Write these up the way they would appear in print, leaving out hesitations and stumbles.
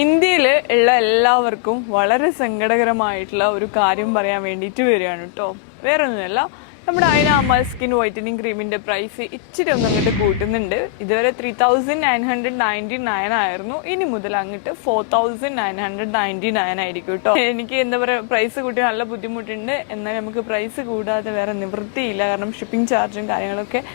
ഇന്ത്യയിൽ ഉള്ള എല്ലാവർക്കും വളരെ സങ്കടകരമായിട്ടുള്ള ഒരു കാര്യം പറയാൻ വേണ്ടിയിട്ട് വരികയാണ് കേട്ടോ. വേറെ ഒന്നുമല്ല, നമ്മുടെ അയനാമൽ സ്കിൻ വൈറ്റനിങ് ക്രീമിന്റെ പ്രൈസ് ഇച്ചിരി ഒന്ന് അങ്ങോട്ട് കൂട്ടുന്നുണ്ട്. ഇതുവരെ 3999 ആയിരുന്നു. ഇനി മുതൽ അങ്ങോട്ട് 4999 ആയിരിക്കും കേട്ടോ. എനിക്ക് എന്താ പറയുക, പ്രൈസ് കൂട്ടി നല്ല ബുദ്ധിമുട്ടുണ്ട്. എന്നാൽ നമുക്ക് പ്രൈസ് കൂടാതെ വേറെ നിവൃത്തിയില്ല, കാരണം ഷിപ്പിംഗ് ചാർജും കാര്യങ്ങളൊക്കെ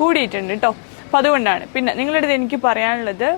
കൂടിയിട്ടുണ്ട് കേട്ടോ. അപ്പം അതുകൊണ്ടാണ്. പിന്നെ നിങ്ങളുടെ അടുത്ത് എനിക്ക് പറയാനുള്ളത്,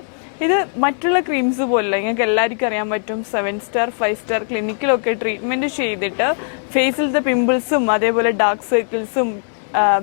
ഇത് മറ്റുള്ള ക്രീംസ് പോലല്ല. നിങ്ങൾക്ക് എല്ലാവർക്കും അറിയാൻ പറ്റും, 7 സ്റ്റാർ 5 സ്റ്റാർ ക്ലിനിക്കിലൊക്കെ ട്രീറ്റ്മെന്റ് ചെയ്തിട്ട് ഫേസിലത്തെ പിമ്പിൾസും അതേപോലെ ഡാർക്ക് സർക്കിൾസും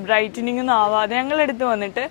ബ്രൈറ്റനിങ് ഒന്നും ആവാതെ ഞങ്ങളുടെ അടുത്ത് വന്നിട്ട്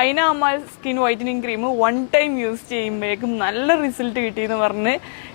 അയനാമൽ skin whitening cream 1 time use ചെയ്യുമ്പോഴേക്കും നല്ല റിസൾട്ട് കിട്ടിയെന്ന് പറഞ്ഞ്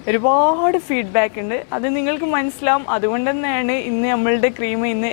ഒരുപാട് ഫീഡ്ബാക്ക് ഉണ്ട്. അത് നിങ്ങൾക്ക് മനസ്സിലാവും. അതുകൊണ്ട് തന്നെയാണ് ഇന്ന് നമ്മളുടെ ക്രീം ഇന്ന്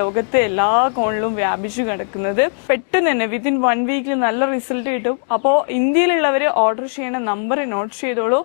ലോകത്തെ എല്ലാ കോണിലും വ്യാപിച്ചു കിടക്കുന്നത്. പെട്ടെന്ന് തന്നെ വിത്തിൻ 1 വീക്കിൽ നല്ല റിസൾട്ട് കിട്ടും. അപ്പോൾ ഇന്ത്യയിലുള്ളവർ ഓർഡർ ചെയ്യണ നമ്പർ നോട്ട് ചെയ്തോളൂ.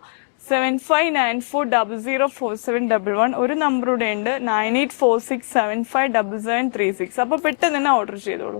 7594004711. ഒരു നമ്പറൂടെ ഉണ്ട്, 9846757736. അപ്പോൾ പെട്ടെന്ന് തന്നെ ഓർഡർ ചെയ്തോളൂ.